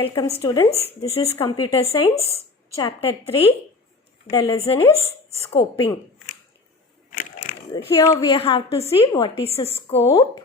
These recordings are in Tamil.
Welcome students, this is Computer Science Chapter 3. The lesson is Scoping. Here we have to see what is a scope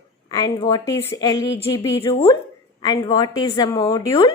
and what is LEGB rule and what is a module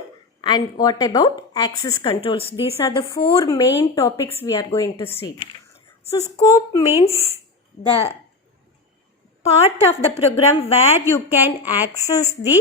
and what about access controls. These are the four main topics we are going to see. So scope means the part of the program where you can access the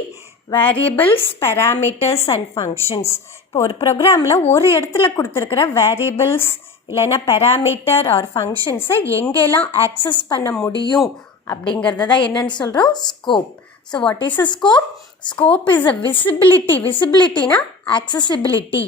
variables, parameters and functions. இப்போ ஒரு ப்ரோக்ராமில் ஒரு இடத்துல கொடுத்துருக்கிற வேரியபிள்ஸ் இல்லைன்னா பேராமீட்டர் ஆர் ஃபங்க்ஷன்ஸை எங்கெல்லாம் ஆக்சஸ் பண்ண முடியும் அப்படிங்கிறத தான் என்னன்னு சொல்கிறோம், scope. So what is a scope? Scope is a விசிபிலிட்டினா accessibility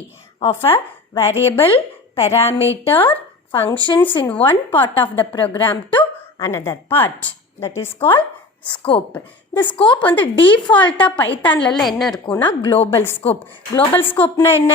of a variable, parameter, functions in one part of the program to another part. That is called scope. இந்த ஸ்கோப் வந்து டிஃபால்ட்டாக பைத்தான்ல என்ன இருக்கும்னா குளோபல் ஸ்கோப். குளோபல் ஸ்கோப்னா என்ன?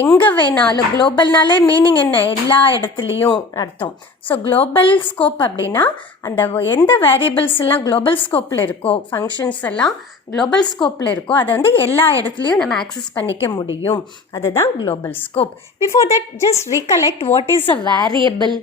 எங்கே வேணாலும், குளோபல்னாலே மீனிங் என்ன? எல்லா இடத்துலையும் அர்த்தம். ஸோ குளோபல் ஸ்கோப் அப்படின்னா அந்த எந்த வேரியபிள்ஸ் எல்லாம் குளோபல் ஸ்கோப்பில் இருக்கோ, ஃபங்க்ஷன்ஸ் எல்லாம் குளோபல் ஸ்கோப்பில் இருக்கோ அதை வந்து எல்லா இடத்துலையும் நம்ம ஆக்சஸ் பண்ணிக்க முடியும். அதுதான் global scope. Before that just recollect what is a variable.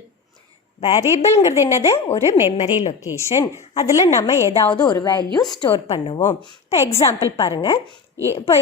வேரியபிள்ங்கிறது என்னது? ஒரு மெமரி லொக்கேஷன். அதில் நம்ம ஏதாவது ஒரு வேல்யூ ஸ்டோர் பண்ணுவோம். இப்போ எக்ஸாம்பிள் பாருங்கள். இப்போ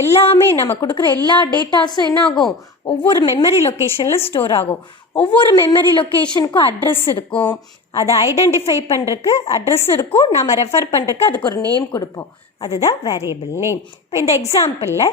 எல்லாமே நம்ம கொடுக்குற எல்லா டேட்டாஸும் என்ன ஆகும்? ஒவ்வொரு மெமரி லொக்கேஷனில் ஸ்டோர் ஆகும். ஒவ்வொரு மெமரி லொக்கேஷனுக்கும் அட்ரஸ் இருக்கும். அதை ஐடென்டிஃபை பண்ணுறதுக்கு அட்ரஸ் இருக்கும். நம்ம ரெஃபர் பண்ணுறதுக்கு அதுக்கு ஒரு நேம் கொடுப்போம். அதுதான் வேரியபிள் நேம். இப்போ இந்த எக்ஸாம்பிளில்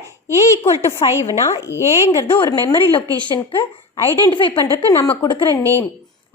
A=5னா ஏங்கிறது ஒரு மெமரி லொக்கேஷனுக்கு ஐடென்டிஃபை பண்ணுறதுக்கு நம்ம கொடுக்குற நேம்.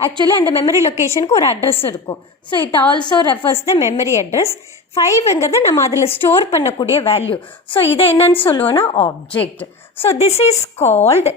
ஆக்சுவலி அந்த மெமரி லொக்கேஷனுக்கு ஒரு அட்ரஸ் இருக்கும். So it also refers the memory address. 5ங்கிறது நம்ம அதில் ஸ்டோர் பண்ணக்கூடிய வேல்யூ. ஸோ இதை என்னன்னு சொல்லுவோன்னா object. So this is called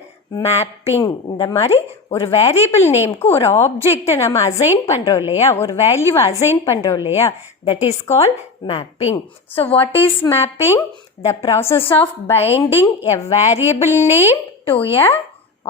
mapping. இந்த மாதிரி ஒரு வேரியபிள் நேம்க்கு ஒரு ஆப்ஜெக்டை நம்ம அசைன் பண்ணுறோம் இல்லையா, ஒரு வேல்யூவை அசைன் பண்ணுறோம் இல்லையா, that is called mapping. So what is mapping? The process of binding a variable name to a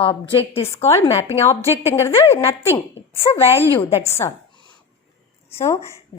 object is called mapping. Objectங்கிறது nothing, it's a value, that's all. So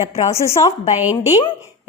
the process of binding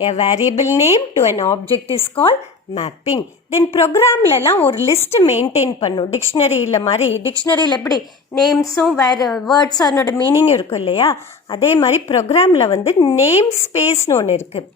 a variable name to an object is called mapping. Then ப்ரோக்ராம்லலாம் ஒரு லிஸ்ட் மெயின்டைன் பண்ணும். டிக்ஷனரியில் மாதிரி, டிக்ஷனரியில் எப்படி நேம்ஸும் வேறு வேர்ட்ஸ் அதனோட மீனிங் இருக்கும் இல்லையா, அதே மாதிரி ப்ரோக்ராமில் வந்து நேம் ஸ்பேஸ்னு ஒன்று இருக்குது.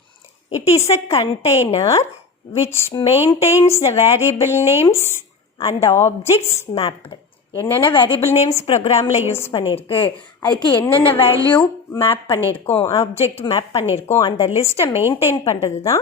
It is a container which maintains the variable names அந்த ஆப்ஜெக்ட்ஸ் மேப்டு. என்னென்ன வேரியபிள் நேம்ஸ் ப்ரோக்ராமில் யூஸ் பண்ணியிருக்கு, அதுக்கு என்னென்ன வேல்யூ மேப் பண்ணியிருக்கோம், ஆப்ஜெக்ட் மேப் பண்ணியிருக்கோம், அந்த லிஸ்ட்டை மெயின்டைன் பண்ணுறது தான்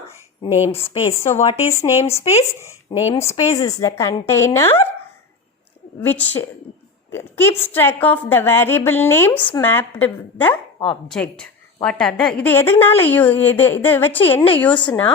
namespace. So what is namespace? Namespace is the container which keeps track of the variable names mapped the object. What are the இது எதுனால இதை வச்சு என்ன யூஸ்னா,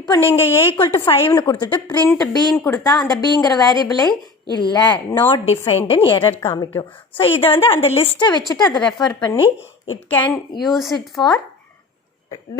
இப்போ நீங்கள் A=5ன்னு கொடுத்துட்டு பிரிண்ட் பின்னு கொடுத்தா அந்த பிங்கிற வேரியபிளே இல்லை, நாட் டிஃபைன்டுன்னு எரர் காமிக்கும். ஸோ இதை வந்து அந்த லிஸ்ட்டை வச்சுட்டு அதை ரெஃபர் பண்ணி it can use it for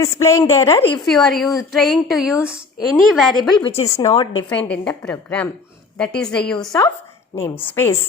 displaying the error if you are trying to use any variable which is not defined in the program. That is the use of namespace.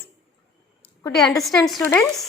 Good you understand students?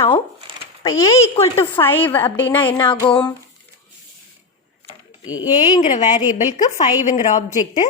Now இப்போ A=5 அப்படின்னா என்ன ஆகும்? ஏங்கிற வேரியபிளுக்கு 5ங்கிற ஆப்ஜெக்ட்டு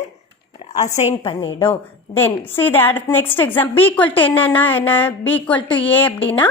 அசைன் பண்ணிடும். தென் see the அடுத்த நெக்ஸ்ட் எக்ஸாம்பிள். B= என்னன்னா என்ன? B=A அப்படின்னா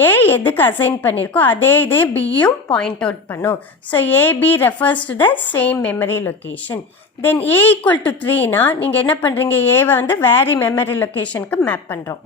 ஏ எதுக்கு அசைன் பண்ணியிருக்கோ அதே இதே பியும் பாயிண்ட் அவுட் பண்ணும். So AB refers to the same memory location. Then A=3னா நீங்கள் என்ன பண்ணுறீங்க? ஏவை வந்து வேறு மெமரி லொக்கேஷனுக்கு மேப் பண்ணுறோம்,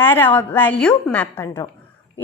வேறு வேல்யூ மேப் பண்ணுறோம்.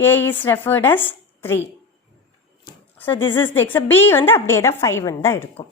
A is referred as 3. So this is the example. B வந்து அப்படியே தான் 5 தான் இருக்கும்.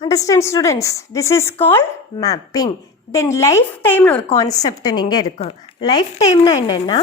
Understand students? This is called mapping. Then life டைம்னு ஒரு கான்செப்ட் நீங்கள் இருக்கும். லைஃப் டைம்னா என்னென்னா,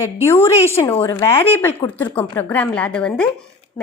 த டியூரேஷன், ஒரு வேரியபிள் கொடுத்துருக்கோம் ப்ரோக்ராமில், அது வந்து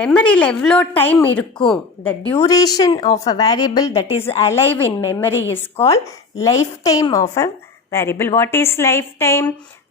மெமரியில் எவ்வளோ டைம் இருக்கும், the duration of a variable that is alive in memory is called lifetime of a variable. What is lifetime?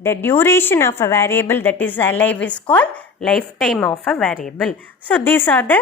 The duration of a variable that is alive is called lifetime of a variable. So these are the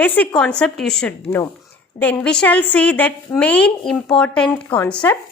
basic concept you should know. Then we shall see that main important concept,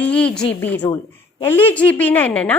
LEGB rule. LEGB na enna na,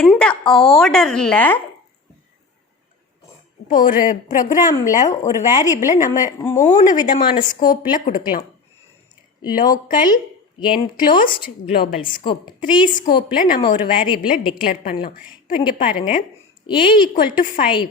எந்த ஆர்டரில் இப்போ ஒரு ப்ரோக்ராமில் ஒரு வேரியபிளை நம்ம 3 விதமான ஸ்கோப்பில் கொடுக்கலாம். Local, enclosed, global scope. 3 ஸ்கோப்பில் நம்ம ஒரு வேரியபிளை டிக்ளேர் பண்ணலாம். இப்போ இங்கே பாருங்கள், a = 5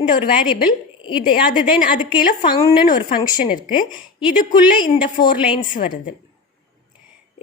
இந்த ஒரு வேரியபிள் இது. அது தென் அது கீழே ஃபங்னு ஒரு ஃபங்க்ஷன் இருக்குது. இதுக்குள்ளே இந்த 4 லைன்ஸ் வருது.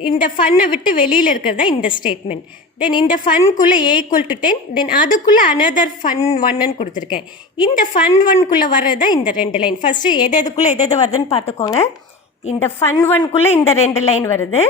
இந்த ஃபன்னை விட்டு வெளியில் இருக்கிறதா இந்த ஸ்டேட்மெண்ட். தென் இந்த ஃபன்குள்ளே a = 10, தென் அதுக்குள்ளே அனதர் ஃபன் 1ன்னு கொடுத்துருக்கேன். இந்த ஃபன் 1குள்ளே வர்றது தான் இந்த 2 லைன். ஃபஸ்ட்டு எதுக்குள்ளே எது வருதுன்னு பார்த்துக்கோங்க. இந்த ஃபன் 1குள்ளே இந்த 2 லைன் வருது.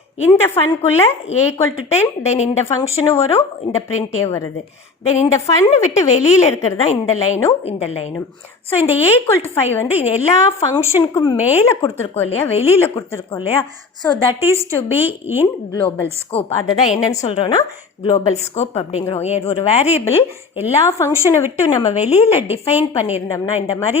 இந்த ஃபன்குள்ளே a = 10, தென் இந்த ஃபங்க்ஷனும் வரும், இந்த பிரிண்டே வருது. தென் இந்த ஃபன்னு விட்டு வெளியில் இருக்கிறது தான் இந்த லைனும் இந்த லைனும். ஸோ இந்த a = 5 வந்து எல்லா ஃபங்க்ஷனுக்கும் மேலே கொடுத்துருக்கோம் இல்லையா, வெளியில் கொடுத்துருக்கோம் இல்லையா. So that is to be in global scope. அதை தான் என்னன்னு சொல்கிறோன்னா குளோபல் ஸ்கோப் அப்படிங்கிறோம். ஒரு வேரியபிள் எல்லா ஃபங்க்ஷனை விட்டு நம்ம வெளியில் டிஃபைன் பண்ணியிருந்தோம்னா, இந்த மாதிரி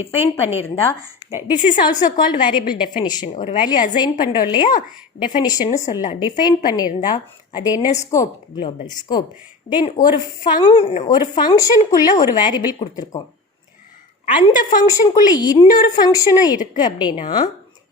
டிஃபைன் பண்ணியிருந்தா, this is also called variable definition. ஒரு வேல்யூ அசைன் பண்ணுறோம் இல்லையா, டெஃபினிஷன்னு சொல்லலாம். டிஃபைன் பண்ணியிருந்தா அது என்ன ஸ்கோப்? Global scope. தென் ஒரு ஃபங்க்ஷனுக்குள்ளே ஒரு வேரியபிள் கொடுத்துருக்கோம். அந்த ஃபங்க்ஷனுக்குள்ளே இன்னொரு ஃபங்க்ஷனும் இருக்குது அப்படின்னா,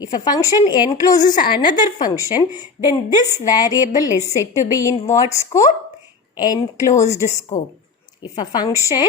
if a function encloses another function, then this variable is said to be in what scope? Enclosed scope. If a function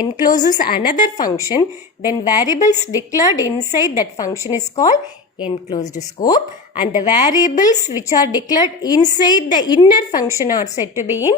encloses another function, then variables declared inside that function is called enclosed scope, and the variables which are declared inside the inner function are said to be in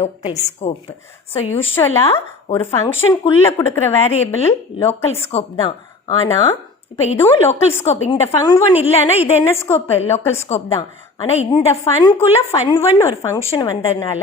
local scope. So usually ஒரு ஃபங்க்ஷனுக்குள்ளே கொடுக்குற வேரியபிள் லோக்கல் ஸ்கோப் தான். ஆனால் இப்போ இதுவும் லோக்கல் ஸ்கோப். இந்த ஃபன் 1 இல்லைன்னா இது என்ன ஸ்கோப்பு? லோக்கல் ஸ்கோப் தான். ஆனால் இந்த ஃபன்குள்ளே ஃபன் 1 ஒரு ஃபங்க்ஷன் வந்ததுனால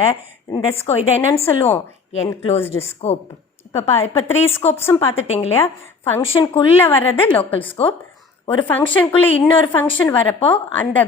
இந்த இதை என்னன்னு சொல்லுவோம்? Enclosed scope. இப்போ 3 ஸ்கோப்ஸும் பார்த்துட்டிங்க இல்லையா. ஃபங்க்ஷனுக்குள்ளே வர்றது லோக்கல் ஸ்கோப். ஒரு ஃபங்க்ஷனுக்குள்ளே இன்னொரு ஃபங்க்ஷன் வரப்போ அந்த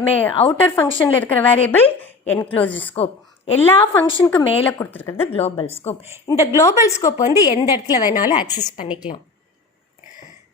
அவுட்டர் ஃபங்க்ஷனில் இருக்கிற வேரியபிள் என்க்ளோஸ்டு ஸ்கோப். எல்லா ஃபங்க்ஷனுக்கும் மேலே கொடுத்துருக்கிறது குளோபல் ஸ்கோப். இந்த குளோபல் ஸ்கோப் வந்து எந்த இடத்துல வேணாலும் ஆக்சஸ் பண்ணிக்கலாம்.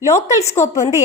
லோக்கல் ஸ்கோப் வந்து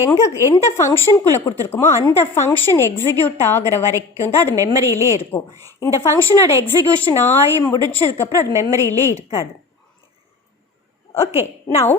எந்த ஃபங்க்ஷனுக்குள்ளே கொடுத்துருக்குமோ அந்த ஃபங்க்ஷன் எக்ஸிக்யூட் ஆகிற வரைக்கும் தான் அது மெமரியிலே இருக்கும். இந்த ஃபங்க்ஷனோட எக்ஸிக்யூஷன் ஆகி முடிச்சதுக்கப்புறம் அது மெமரியிலே இருக்காது. ஓகே, நவ்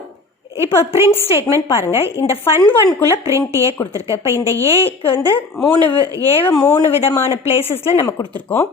இப்போ பிரிண்ட் ஸ்டேட்மெண்ட் பாருங்கள். இந்த ஃபன் 1குள்ளே பிரிண்ட் ஏ கொடுத்துருக்கு. இப்போ இந்த ஏக்கு வந்து 3 விதமான பிளேசஸில் நம்ம கொடுத்துருக்கோம்.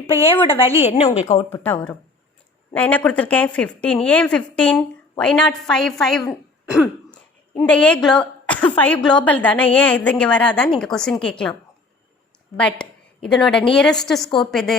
இப்போ ஏவோட வேல்யூ என்ன உங்களுக்கு அவுட்புட்டாக வரும்? நான் என்ன கொடுத்துருக்கேன்? 15. ஏன் 15? Why not 5? இந்த 5 குளோபல் தானே, ஏன் இது இங்கே வராதான்னு நீங்கள் கொஸ்டின் கேட்கலாம். பட் இதனோட நியரஸ்ட் ஸ்கோப் எது?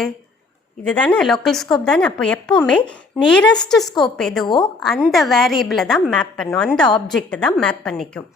இது தானே லோக்கல் ஸ்கோப் தானே. அப்போ எப்போவுமே நியரஸ்ட் ஸ்கோப் எதுவோ அந்த வேரியபிளை தான் மேப் பண்ணும், அந்த ஆப்ஜெக்டை தான் மேப் பண்ணிக்கும்.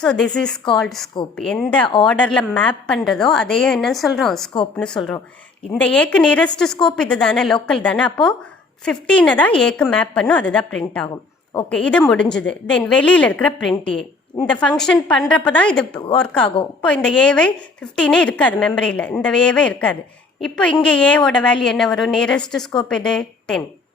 So this is called scope. எந்த ஆர்டரில் மேப் பண்ணுறதோ அதையும் என்ன சொல்கிறோம்? ஸ்கோப்னு சொல்கிறோம். இந்த ஏக்கு நியரஸ்ட் ஸ்கோப் இது தானே, லோக்கல் தானே. அப்போது 15 தான் ஏக்கு மேப் பண்ணும், அதுதான் பிரிண்ட் ஆகும். ஓகே, இது முடிஞ்சுது. தென் வெளியில் இருக்கிற பிரிண்ட் ஏ இந்த ஃபங்க்ஷன் பண்ணுறப்ப தான் இது ஒர்க் ஆகும். இப்போ இந்த ஏவே 15 இருக்காது மெமரியில், இந்த ஏவே இருக்காது. இப்போ இங்கே ஏவோட வேல்யூ என்ன வரும்? நியரஸ்ட் ஸ்கோப் எது? 10.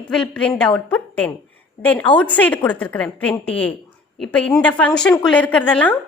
It will print output 10. Then out side கொடுத்துருக்குறேன் பிரிண்ட் ஏ. இப்போ இந்த ஃபங்க்ஷனுக்குள்ளே இருக்கிறதெல்லாம்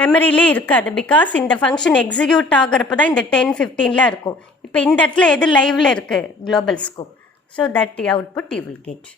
மெமரியிலே இருக்காது. பிகாஸ் இந்த ஃபங்க்ஷன் எக்ஸிக்யூட் ஆகிறப்ப தான் இந்த 10, 15லாம் இருக்கும். இப்போ இந்த இடத்துல எது லைவில் இருக்குது? Global scope. So that output you will get.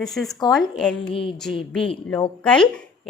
This is called LEGB, local,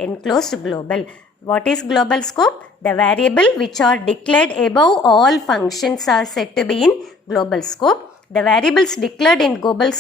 enclosed, global. What is global scope? The variable which are declared above all functions are said to be in global scope. The variables declared in global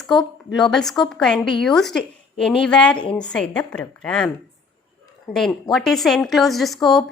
scope can be used anywhere inside the program. Then what is enclosed scope?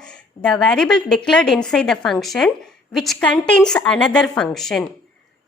The variable declared inside the function which contains another function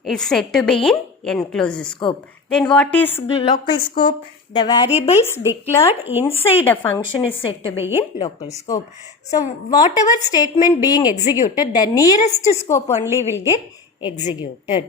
is said to be in enclosed scope. Then what is local scope? The variables declared inside a function is said to be in local scope. So whatever statement being executed, the nearest scope only will get executed.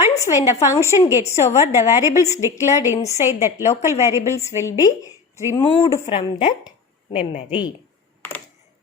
Once when the function gets over, the variables declared inside that local variables will be removed from that memory.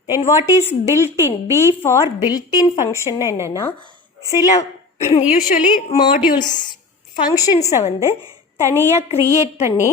Then what is built-in? B for built-in function என்னன்னா, சில usually modules ஃபங்க்ஷன்ஸை வந்து தனியாக க்ரியேட் பண்ணி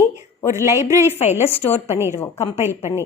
ஒரு லைப்ரரி ஃபைலில் ஸ்டோர் பண்ணிடுவோம், கம்பைல் பண்ணி.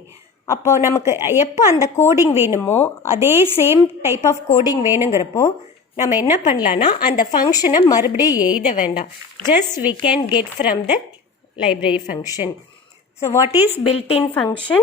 அப்போது நமக்கு எப்போ அந்த கோடிங் வேணுமோ அதே சேம் டைப் ஆஃப் கோடிங் வேணுங்கிறப்போ நம்ம என்ன பண்ணலான்னா அந்த ஃபங்க்ஷனை மறுபடியும் எழுத வேண்டாம். Just we can get from the library function. So what is built-in function?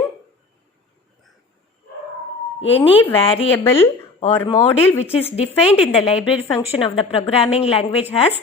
Any variable or module which is defined in the library function of the programming language has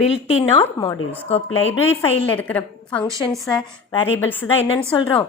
built-in or module scope. library file இருக்கிற functions variables தான் என்னன்னு சொல்கிறோம்,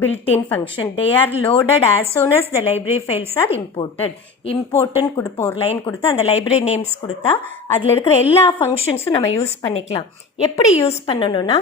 built-in function. They are loaded as soon as the library files are imported. Important கொடுப்போம், ஒரு லைன் கொடுத்து அந்த library names கொடுத்தா அதில் இருக்கிற எல்லா ஃபங்க்ஷன்ஸும் நம்ம யூஸ் பண்ணிக்கலாம். எப்படி யூஸ் பண்ணணும்னா,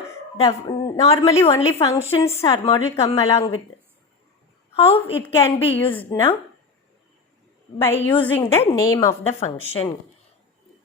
normally only functions or module come along with. How it can be used now? By using the name of the function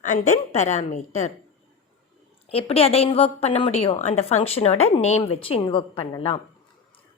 and then parameter. எப்படி அதை இன்வோக் பண்ண முடியும், அந்த ஃபங்க்ஷனோட நேம் வச்சு இன்வோக் பண்ணலாம்.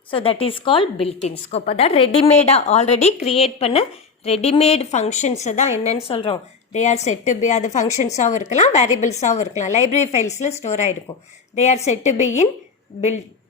So that is called built-in scope. அதான் ரெடிமேடாக ஆல்ரெடி க்ரியேட் பண்ண ரெடிமேட் ஃபங்க்ஷன்ஸை தான் என்னன்னு சொல்கிறோம், they are set to be. அது ஃபங்க்ஷன்ஸாகவும் இருக்கலாம், வேரியபிள்ஸாகவும் இருக்கலாம், லைப்ரரி ஃபைல்ஸில் ஸ்டோர் ஆகிருக்கும். They are set to be in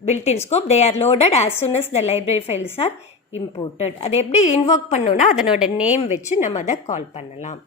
built-in scope. They are loaded as soon as the library files are imported. அதை எப்படி இன்வோக் பண்ணோன்னா அதனோட நேம் வச்சு நம்ம அதை கால் பண்ணலாம்.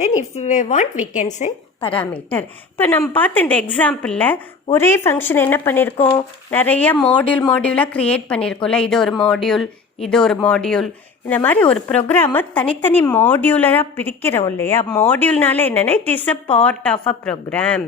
தென் if we want we can say parameter. இப்போ நம்ம பார்த்த இந்த எக்ஸாம்பிளில் ஒரே ஃபங்க்ஷன் என்ன பண்ணியிருக்கோம், நிறைய மாடியூலாக க்ரியேட் பண்ணியிருக்கோம்ல. இது ஒரு மாடியூல், இது ஒரு மாடியூல். இந்த மாதிரி ஒரு ப்ரோக்ராமை தனித்தனி மாடியூலராக பிரிக்கிறோம் இல்லையா. மாடியூல்னால என்னென்னா it is a part of a program.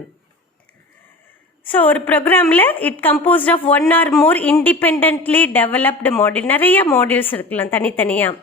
So ஒரு ப்ரோக்ராமில் it composed of one or more independently developed module. நிறைய மாடியூல்ஸ் இருக்கலாம் தனித்தனியாக.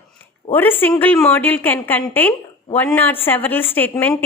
ஒரு single module can contain one or several statement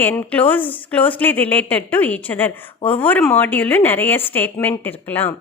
closely related to each other. ஒவ்வொரு மாடியூலும் நிறைய ஸ்டேட்மெண்ட் இருக்கலாம்.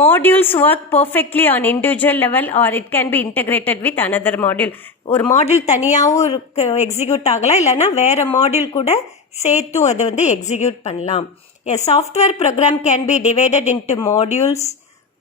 Modules work perfectly on individual level or it can B integrated with another module. ஒரு மாடியூல் தனியாகவும் எக்ஸிக்யூட் ஆகலாம், இல்லைனா வேறு மாடியூல் கூட சேர்த்தும் அதை வந்து எக்ஸிக்யூட் பண்ணலாம். A software program can be divided into modules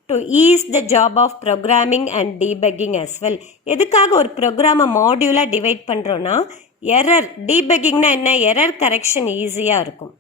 to ease the job of programming and debugging as well. எதுக்காக ஒரு ப்ரோக்ராமை மாடியூலாக டிவைட் பண்ணுறோன்னா, எரர் டீபக்கிங்னா என்ன, எரர் கரெக்ஷன் ஈஸியாக இருக்கும்,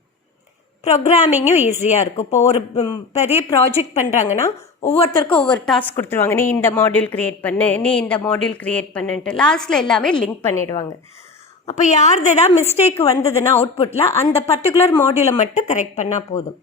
ப்ரோக்ராமிங்கும் ஈஸியாக இருக்கும். இப்போ ஒரு பெரிய ப்ராஜெக்ட் பண்ணுறாங்கன்னா ஒவ்வொருத்தருக்கும் ஒவ்வொரு டாஸ்க் கொடுத்துருவாங்க. நீ இந்த மாடியூல் க்ரியேட் பண்ணு, நீ இந்த மாடியூல் க்ரியேட் பண்ணுன்ட்டு லாஸ்ட்டில் எல்லாமே லிங்க் பண்ணிவிடுவாங்க. அப்போ யார் ஏதாவது மிஸ்டேக் வந்ததுன்னா அவுட்புட்டில் அந்த பர்டிகுலர் மாடியூலை மட்டும் கரெக்ட் பண்ணால் போதும்.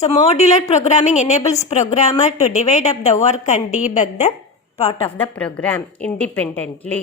So modular programming enables programmer to divide up the work and debug the part of the program independently.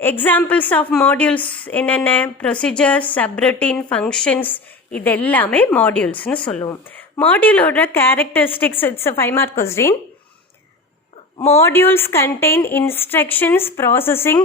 Examples of modules என்னென்ன, ப்ரொசீஜர்ஸ், சப்ரூட்டீன், ஃபங்க்ஷன்ஸ், இது எல்லாமே மாடியூல்ஸ்னு சொல்லுவோம். மாடியூலோட characteristics, it's a 5 mark question. Modules contain instructions, processing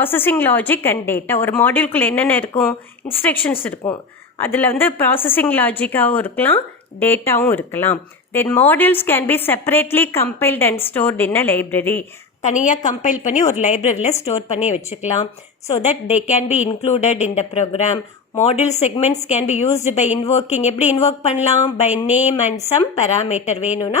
logic and data. ஒரு மாடியூல்குள்ளே என்னென்ன இருக்கும், இன்ஸ்ட்ரக்ஷன்ஸ் இருக்கும், அதில் வந்து ப்ராசஸிங் லாஜிக்காகவும் இருக்கலாம், டேட்டாவும் இருக்கலாம். Then modules can be separately compiled and stored in a library. தனியாக கம்பைல் பண்ணி ஒரு லைப்ரரியில் ஸ்டோர் பண்ணி வச்சுக்கலாம். So that they can be included in the program. Module segments can be used by invoking. எப்படி இன்வோக் பண்ணலாம், by name and some parameter. வேணும்னா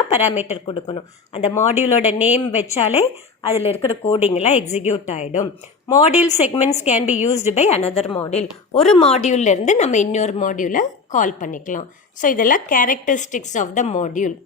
பேராமீட்டர் கொடுக்கணும். அந்த மாடியூலோட நேம் வச்சாலே அதில் இருக்கிற கோடிங்கெல்லாம் எக்ஸிக்யூட் ஆகிடும். Module segments can be used by another module. ஒரு மாடியூல்லேருந்து நம்ம இன்னொரு மாடியூலை கால் பண்ணிக்கலாம். ஸோ இதெல்லாம் கேரக்டரிஸ்டிக்ஸ் ஆஃப் த மாடியூல்.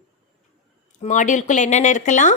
மாடியூல்குள்ளே என்னென்ன இருக்கலாம்,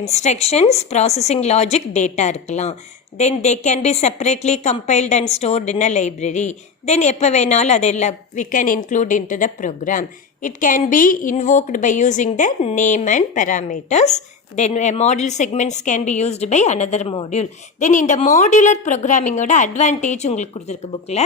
இன்ஸ்ட்ரக்ஷன்ஸ், ப்ராசஸிங் லாஜிக், டேட்டா இருக்கலாம். Then they can be separately compiled and stored in a library. Then எப்போ வேணாலும் அதெல்லாம் we can include into the program. It can be invoked by using the name and parameters. Then module segments can be used by another module. Then இந்த மாடியுலர் ப்ரோக்ராமிங்கோட அட்வான்டேஜ் உங்களுக்கு கொடுத்துருக்கு புக்கில்.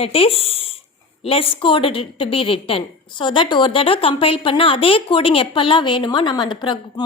That is less code to be written. So that ஒரு தடவை கம்பைல் பண்ணால் அதே கோடிங் எப்போல்லாம் வேணுமோ நம்ம அந்த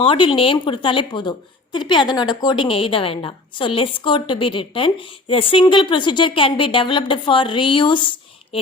மாடியூல் நேம் கொடுத்தாலே போதும், திருப்பி அதனோட கோடிங் எழுத வேண்டாம். So less code to be written. The single procedure can be developed for reuse,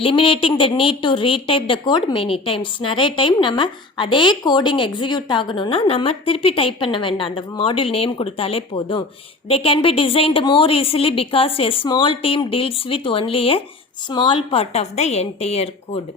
eliminating the need to retype the code many times. நிறைய டைம் நம்ம அதே கோடிங் எக்ஸிக்யூட் ஆகணும்னா நம்ம திருப்பி டைப் பண்ண வேண்டாம், அந்த மாடியூல் நேம் கொடுத்தாலே போதும். They can be designed more easily because a small team deals with only a small part of the entire code.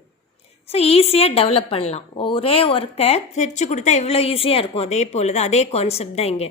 So ஈஸியாக டெவலப் பண்ணலாம். ஒரே ஒர்க்கை பிரித்து கொடுத்தா எவ்வளோ ஈஸியாக இருக்கும், அதே போல் தான், அதே கான்செப்ட் தான் இங்கே.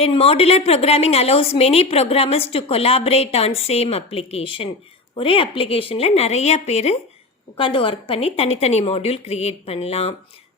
Then modular programming allows many programmers to collaborate on same application. ஒரே அப்ளிகேஷனில் நிறையா பேர் உட்காந்து ஒர்க் பண்ணி தனித்தனி மாடியூல் க்ரியேட் பண்ணலாம்.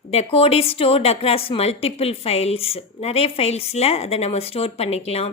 The code is stored across multiple files. நிறைய ஃபைல்ஸில் அதை நம்ம ஸ்டோர் பண்ணிக்கலாம்.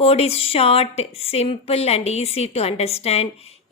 Code is short, simple and easy to understand.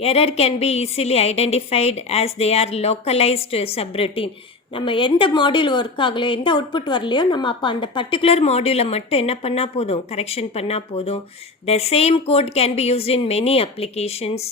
Error can be easily identified as they are localized to a subroutine. நம்ம எந்த மாடியூல் ஒர்க் ஆகலையோ எந்த அவுட்புட் வரலையோ நம்ம அப்போ அந்த பர்டிகுலர் மாடியூலை மட்டும் என்ன பண்ணால் போதும், கரெக்ஷன் பண்ணால் போதும். The same code can be used in many applications.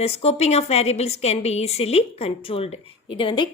The scoping of variables can be easily controlled. இது வந்து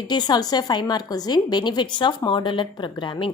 it is also 5 mark question, benefits of modular programming.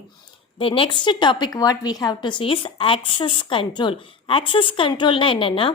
The next topic what we have to see is access control. Access control na enna,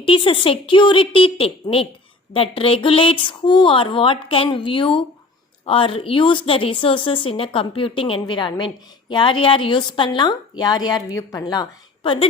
it is a security technique that regulates who or what can view or use the resources in a computing environment. யார் யூஸ் பண்ணலாம், யார் வியூ பண்ணலாம். இப்போ வந்து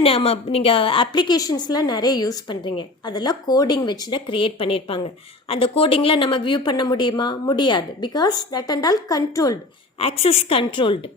நீங்கள் அப்ளிகேஷன்ஸ்லாம் நிறைய யூஸ் பண்ணுறீங்க, அதெல்லாம் கோடிங் வச்சு தான் க்ரியேட் பண்ணியிருப்பாங்க. அந்த கோடிங்கில் நம்ம வியூ பண்ண முடியுமா, முடியாது. Because that and all controlled, access controlled.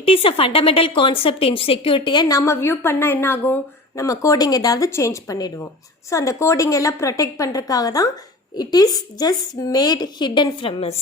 It is a fundamental concept in செக்யூரிட்டியை நம்ம வியூ பண்ணால் என்ன ஆகும், நம்ம கோடிங் ஏதாவது சேஞ்ச் பண்ணிவிடுவோம். ஸோ அந்த கோடிங் எல்லாம் ப்ரொடெக்ட் பண்ணுறதுக்காக தான் it is just made hidden from us.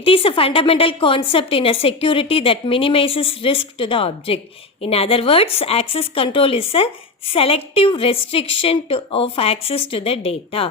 It is a fundamental concept in a security that minimizes risk to the object. In other words, access control is a selective restriction of access to the data.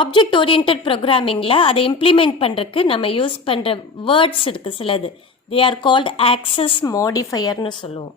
Object oriented ப்ரோக்ராமிங்கில் அதை இம்ப்ளிமெண்ட் பண்ணுறதுக்கு நம்ம யூஸ் பண்ணுற வேர்ட்ஸ் இருக்குது சிலது. தே ஆர் கால்ட் ஆக்சஸ் மாடிஃபையர்னு சொல்லுவோம்.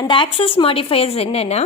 அந்த ஆக்சஸ் மாடிஃபையர்ஸ் என்னென்னா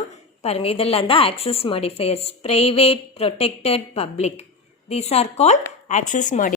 பாருங்கள், இதெல்லாம் தான் access modifiers. Private, protected, public. These are called access modifiers.